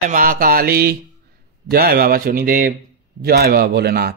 জয় মা কালী, জয় বাবা শনিদেব, জয় বাবা ভোলেনাথ।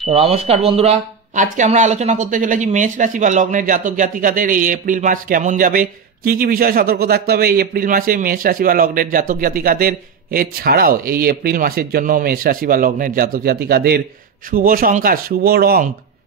তো নমস্কার বন্ধুরা, আজকে আমরা আলোচনা করতে চলেছি মেষ রাশি বা লগ্নের জাতক জাতিকাদের এই এপ্রিল মাস কেমন যাবে, কি কি বিষয়ে সতর্ক থাকতে হবে এই এপ্রিল মাসে মেষ রাশি বা লগ্নের জাতক জাতিকাদের। এছাড়াও এই এপ্রিল মাসের জন্য মেষ রাশি বা লগ্নের জাতক জাতিকাদের শুভ সংখ্যা, শুভ রং,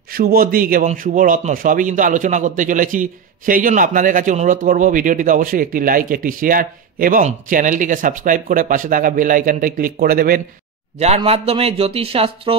শুভ দিক এবং শুভ রত্ন সবই কিন্তু আলোচনা করতে চলেছি। সেই জন্য আপনাদের কাছে অনুরোধ করব, ভিডিওটিতে অবশ্যই একটি লাইক, একটি শেয়ার এবং চ্যানেলটিকে সাবস্ক্রাইব করে পাশে থাকা বেল আইকনটায় ক্লিক করে দেবেন, যার মাধ্যমে জ্যোতিষশাস্ত্র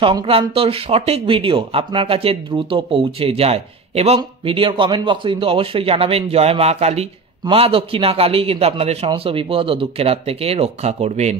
সংক্রান্ত সঠিক ভিডিও আপনার কাছে দ্রুত পৌঁছে যায়। এবং ভিডিওর কমেন্ট বক্সে কিন্তু অবশ্যই জানাবেন জয় মা কালী, মা দক্ষিণা কালী কিন্তু আপনাদের সমস্ত বিপদ ও দুঃখের হাত থেকে রক্ষা করবেন।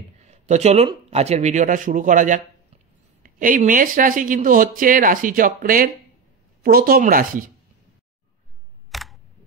তো চলুন আজকের ভিডিওটা শুরু করা যাক। এই মেষ রাশি কিন্তু হচ্ছে রাশিচক্রের প্রথম রাশি।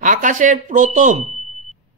আকাশের প্রথম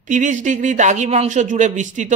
30 ডিগ্রি দ্রাঘিমাংশ জুড়ে বিস্তৃত।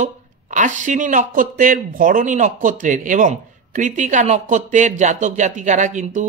আশ্বিনী নক্ষত্রের, ভরণী নক্ষত্রের এবং কৃতিকা নক্ষত্রের জাতক জাতিকারা কিন্তু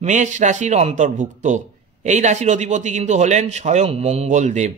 মেষ রাশির অন্তর্ভুক্ত। এই রাশির অধিপতি কিন্তু হলেন স্বয়ং মঙ্গলদেব।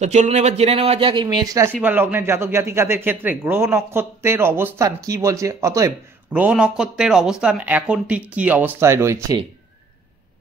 তো চলুন এবার জেনে নেওয়া যাক এই মেষ রাশি বা লগ্নের জাতক জাতিকাদের ক্ষেত্রে গ্রহ নক্ষত্রের অবস্থান কি বলছে। অতএব গ্রহ নক্ষত্রের অবস্থান এখন ঠিক কি অবস্থায় রয়েছে।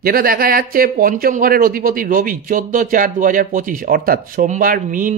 যেটা দেখা যাচ্ছে, পঞ্চম ঘরের অধিপতি রবি 14/4/2025 অর্থাৎ সোমবার মীন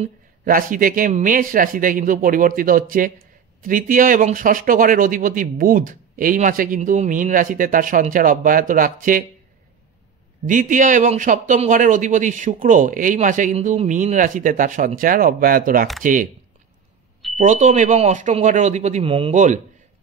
রাশি থেকে মেষ রাশিতে কিন্তু পরিবর্তিত হচ্ছে। তৃতীয় এবং ষষ্ঠ ঘরের অধিপতি বুধ এই মাসে কিন্তু মীন রাশিতে তার সঞ্চার অব্যাহত রাখছে। দ্বিতীয় এবং সপ্তম ঘরের অধিপতি শুক্র এই মাসে কিন্তু মীন রাশিতে তার সঞ্চার অব্যাহত রাখছে। প্রথম এবং অষ্টম ঘরের অধিপতি মঙ্গল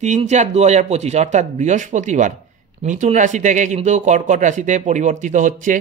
3/4/2025 অর্থাৎ বৃহস্পতিবার মিথুন রাশি থেকে কিন্তু কর্কট রাশিতে পরিবর্তিত হচ্ছে।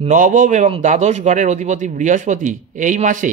নবম এবং দ্বাদশ ঘরের অধিপতি বৃহস্পতি এই মাসে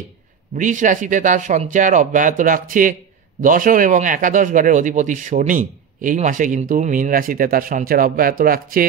বৃষ রাশিতে তার সঞ্চার অব্যাহত রাখছে। দশম এবং একাদশ ঘরের অধিপতি শনি এই মাসে কিন্তু মীন রাশিতে তার সঞ্চার অব্যাহত রাখছে।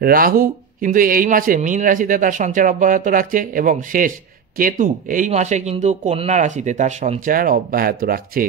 রাহু কিন্তু এই মাসে মীন রাশিতে তার সঞ্চার অব্যাহত রাখছে এবং শেষ কেতু এই মাসে কিন্তু কন্যা রাশিতে তার সঞ্চার অব্যাহত রাখছে।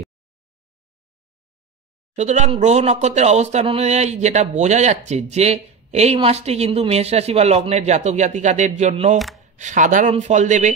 সুতরাং গ্রহ নক্ষত্রের অবস্থান অনুযায়ী যেটা বোঝা যাচ্ছে যে এই মাসটি কিন্তু মেষ রাশি বা লগ্নের জাতক জাতিকাদের জন্য সাধারণ ফল দেবে।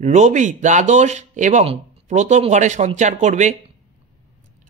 রবি দ্বাদশ এবং প্রথম ঘরে সঞ্চার করবে।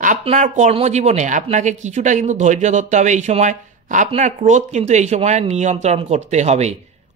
আপনার কর্মজীবনে আপনাকে কিছুটা কিন্তু ধৈর্য ধরতে হবে এই সময়। আপনার ক্রোধ কিন্তু এই সময় নিয়ন্ত্রণ করতে হবে।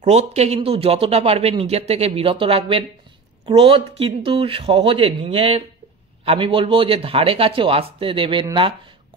ক্রোধকে কিন্তু যতটা পারবেন নিজের থেকে বিরত রাখবেন। ক্রোধ কিন্তু সহজে নিজের, আমি বলবো যে ধারে কাছেও আসতে দেবেন না।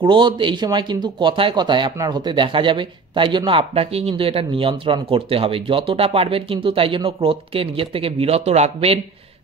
ক্রোধ এই সময় কিন্তু কথায় কথায় আপনার হতে দেখা যাবে, তাই জন্য আপনাকেই কিন্তু এটা নিয়ন্ত্রণ করতে হবে যতটা পারবেন। কিন্তু তাই জন্য ক্রোধকে নিজের থেকে বিরত রাখবেন,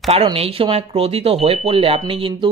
কারণ এই সময় ক্রোধিত হয়ে পড়লে আপনি কিন্তু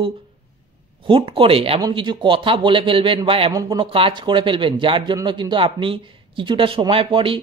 হুট করে এমন কিছু কথা বলে ফেলবেন বা এমন কোনো কাজ করে ফেলবেন যার জন্য কিন্তু আপনি কিছুটা সময় পরই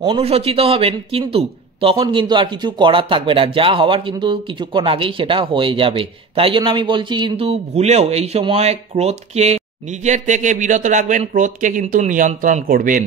অনুশোচিত হবেন, কিন্তু তখন কিন্তু আর কিছু করার থাকবে না। যা হওয়ার কিন্তু কিছুক্ষণ আগেই সেটা হয়ে যাবে। তাই জন্য আমি বলছি কিন্তু ভুলেও এই সময় ক্রোধকে নিজের থেকে বিরত রাখবেন, ক্রোধকে কিন্তু নিয়ন্ত্রণ করবেন।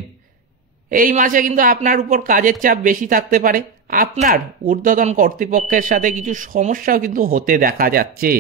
এই মাসে কিন্তু আপনার উপর কাজের চাপ বেশি থাকতে পারে। আপনার ঊর্ধ্বতন কর্তৃপক্ষের সাথে কিছু সমস্যাও কিন্তু হতে দেখা যাচ্ছে।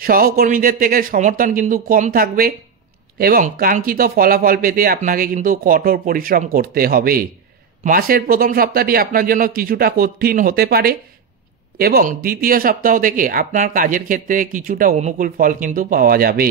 সহকর্মীদের থেকে সমর্থন কিন্তু কম থাকবে এবং কাঙ্ক্ষিত ফলাফল পেতে আপনাকে কিন্তু কঠোর পরিশ্রম করতে হবে। মাসের প্রথম সপ্তাহটি আপনার জন্য কিছুটা কঠিন হতে পারে এবং দ্বিতীয় সপ্তাহ থেকে আপনার কাজের ক্ষেত্রে কিছুটা অনুকূল ফল কিন্তু পাওয়া যাবে।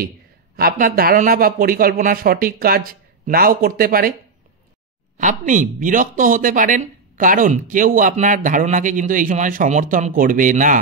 আপনার ধারণা বা পরিকল্পনা সঠিক কাজ নাও করতে পারে। আপনি বিরক্ত হতে পারেন, কারণ কেউ আপনার ধারণাকে কিন্তু এই সময় সমর্থন করবে না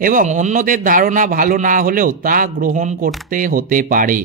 এবং অন্যদের ধারণা ভালো না হলেও তা গ্রহণ করতে হতে পারে।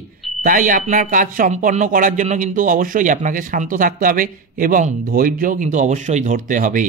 তাই আপনার কাজ সম্পন্ন করার জন্য কিন্তু অবশ্যই আপনাকে শান্ত থাকতে হবে এবং ধৈর্যও কিন্তু অবশ্যই ধরতে হবে।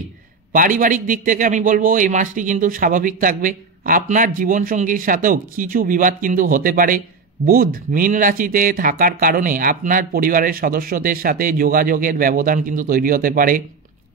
পারিবারিক দিক থেকে আমি বলবো এই মাসটি কিন্তু স্বাভাবিক থাকবে। আপনার জীবনসঙ্গীর সাথেও কিছু বিবাদ কিন্তু হতে পারে। বুধ মীন রাশিতে থাকার কারণে আপনার পরিবারের সদস্যদের সাথে যোগাযোগের ব্যবধান কিন্তু তৈরি হতে পারে।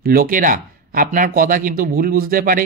লোকেরা আপনার কথা কিন্তু ভুল বুঝতে পারে।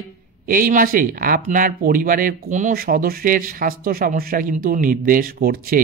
এই মাসে আপনার পরিবারের কোনো সদস্যের স্বাস্থ্য সমস্যা কিন্তু নির্দেশ করছে,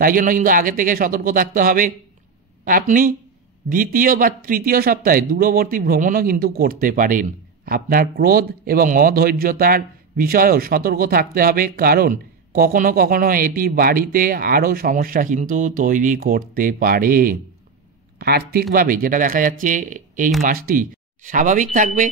তাই জন্য কিন্তু আগে থেকে সতর্ক থাকতে হবে। আপনি দ্বিতীয় বা তৃতীয় সপ্তাহে দূরবর্তী ভ্রমণও কিন্তু করতে পারেন। আপনার ক্রোধ এবং অধৈর্যতার বিষয়েও সতর্ক থাকতে হবে, কারণ কখনো কখনো এটি বাড়িতে আরও সমস্যা কিন্তু তৈরি করতে পারে। আর্থিকভাবে যেটা দেখা যাচ্ছে এই মাসটি স্বাভাবিক থাকবে।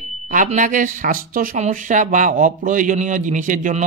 আপনাকে স্বাস্থ্য সমস্যা বা অপ্রয়োজনীয় জিনিসের জন্য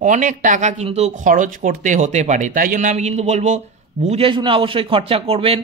অনেক টাকা কিন্তু খরচ করতে হতে পারে। তাই জন্য আমি কিন্তু বলবো বুঝে শুনে অবশ্যই খরচা করবেন।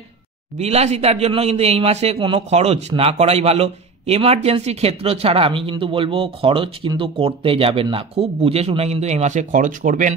বিলাসিতার জন্য কিন্তু এই মাসে কোনো খরচ না করাই ভালো। এমার্জেন্সি ক্ষেত্র ছাড়া আমি কিন্তু বলবো খরচ কিন্তু করতে যাবেন না, খুব বুঝে শুনে কিন্তু এই মাসে খরচ করবেন।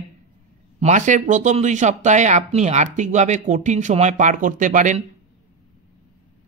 মাসের প্রথম 2 সপ্তাহে আপনি আর্থিকভাবে কঠিন সময় পার করতে পারেন।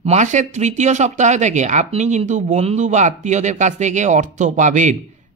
মাসের 3য় সপ্তাহ থেকে আপনি কিন্তু বন্ধু বা আত্মীয়দের কাছ থেকে অর্থ পাবেন,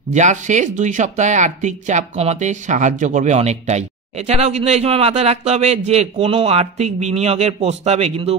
যা শেষ 2 সপ্তাহে আর্থিক চাপ কমাতে সাহায্য করবে অনেকটাই। এছাড়াও কিন্তু এই সময় মাথায় রাখতে হবে যে কোনো আর্থিক বিনিয়োগের প্রস্তাবে কিন্তু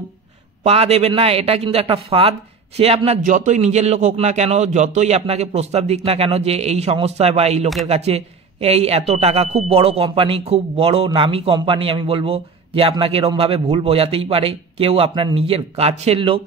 পা দেবেন না, এটা কিন্তু একটা ফাঁদ। সে আপনার যতই নিজের লোক হোক না কেন, যতই আপনাকে প্রস্তাব দিক না কেন যে এই সংস্থায় বা এই লোকের কাছে এই এত টাকা, খুব বড় কোম্পানি, খুব বড় নামি কোম্পানি, আমি বলবো যে আপনাকে এরমভাবে ভুল বোঝাতেই পারে কেউ আপনার নিজের কাছের লোক।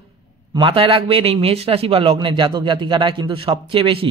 মাথায় রাখবেন এই মেষ রাশি বা লগ্নের জাতক জাতিকারা কিন্তু সবচেয়ে বেশি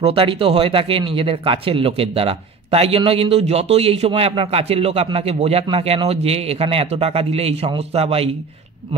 প্রতারিত হয়ে থাকে নিজেদের কাছের লোকের দ্বারা। তাই জন্য কিন্তু যতই এই সময় আপনার কাছের লোক আপনাকে বোঝাক না কেন যে এখানে এত টাকা দিলে এই সংস্থা বা এই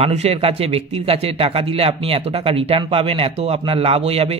মানুষের কাছে, ব্যক্তির কাছে টাকা দিলে আপনি এত টাকা রিটার্ন পাবেন, এত আপনার লাভ হয়ে যাবে,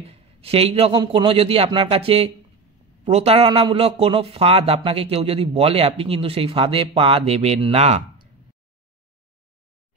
সেই রকম কোনো যদি আপনার কাছে প্রতারণামূলক কোনো ফাঁদ আপনাকে কেউ যদি বলে, আপনি কিন্তু সেই ফাঁদে পা দেবেন না।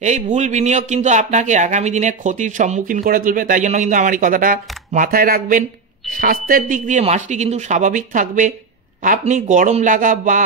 এই ভুল বিনিয়োগ কিন্তু আপনাকে আগামী দিনে ক্ষতির সম্মুখীন করে তুলবে। তাই জন্য কিন্তু আমার এই কথাটা মাথায় রাখবেন। স্বাস্থ্যের দিক দিয়ে মাসটি কিন্তু স্বাভাবিক থাকবে। আপনি গরম লাগা বা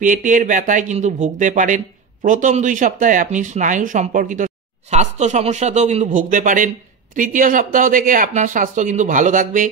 পেটের ব্যথায় কিন্তু ভুগতে পারেন। প্রথম 2 সপ্তাহে আপনি স্নায়ু সম্পর্কিত স্বাস্থ্য সমস্যাতেও কিন্তু ভুগতে পারেন। 3য় সপ্তাহ থেকে আপনার স্বাস্থ্য কিন্তু ভালো থাকবে।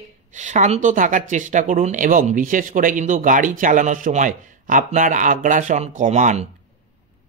শান্ত থাকার চেষ্টা করুন এবং বিশেষ করে কিন্তু গাড়ি চালানোর সময় আপনার আগ্রাসন কমান।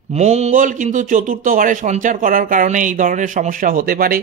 মঙ্গল কিন্তু 4র্থ ঘরে সঞ্চার করার কারণে এই ধরনের সমস্যা হতে পারে।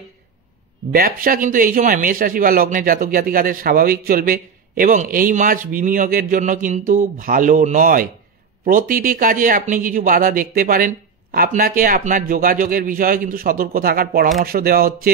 ব্যবসা কিন্তু এই সময় মেষ রাশি বা লগ্নের জাতক জাতিকাদের স্বাভাবিক চলবে এবং এই মাস বিনিয়োগের জন্য কিন্তু ভালো নয়। প্রতিটি কাজে আপনি কিছু বাধা দেখতে পারেন। আপনাকে আপনার যোগাযোগের বিষয়ে কিন্তু সতর্ক থাকার পরামর্শ দেওয়া হচ্ছে।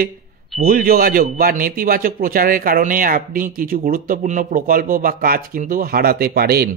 ভুল যোগাযোগ বা নেতিবাচক প্রচারের কারণে আপনি কিছু গুরুত্বপূর্ণ প্রকল্প বা কাজ কিন্তু হারাতে পারেন।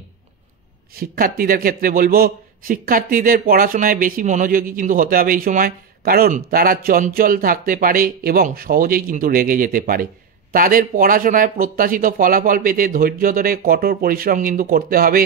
শিক্ষার্থীদের ক্ষেত্রে বলবো শিক্ষার্থীদের পড়াশোনায় বেশি মনোযোগী কিন্তু হতে হবে এই সময়, কারণ তারা চঞ্চল থাকতে পারে এবং সহজেই কিন্তু রেগে যেতে পারে। তাদের পড়াশোনায় প্রত্যাশিত ফলাফল পেতে ধৈর্য ধরে কঠোর পরিশ্রম কিন্তু করতে হবে।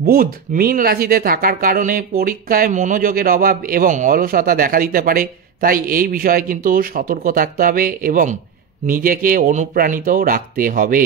বুধ মীন রাশিতে থাকার কারণে পরীক্ষায় মনোযোগের অভাব এবং অলসতা দেখা দিতে পারে। তাই এই বিষয়ে কিন্তু সতর্ক থাকতে হবে এবং নিজেকে অনুপ্রাণিতও রাখতে হবে।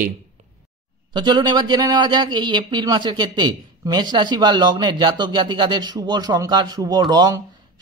তো চলুন এবার জেনে নেওয়া যাক এই এপ্রিল মাসের ক্ষেত্রে মেষ রাশি বা লগ্নের জাতক জাতিকাদের শুভ সংখ্যা, শুভ রং,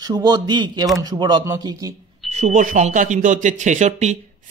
শুভ দিক এবং শুভ রত্ন কি কি। শুভ সংখ্যা কিন্তু হচ্ছে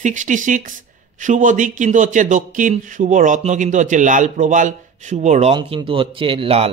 66। শুভ দিক কিন্তু হচ্ছে দক্ষিণ। শুভ রত্ন কিন্তু হচ্ছে লাল প্রবাল। শুভ রং কিন্তু হচ্ছে লাল।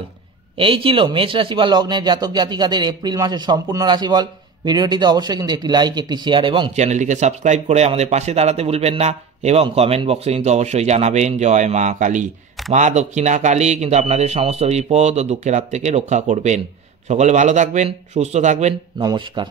এই ছিল মেষ রাশি বা লগ্নের জাতক জাতিকাদের এপ্রিল মাসের সম্পূর্ণ রাশিফল। ভিডিওটিতে অবশ্যই কিন্তু একটি লাইক, একটি শেয়ার এবং চ্যানেলটিকে সাবস্ক্রাইব করে আমাদের পাশে দাঁড়াতে ভুলবেন না এবং কমেন্ট বক্সে কিন্তু অবশ্যই জানাবেন জয় মা কালী। মা দক্ষিণা কালী কিন্তু আপনাদের সমস্ত বিপদ ও দুঃখের হাত থেকে রক্ষা করবেন। সকলে ভালো থাকবেন, সুস্থ থাকবেন। নমস্কার।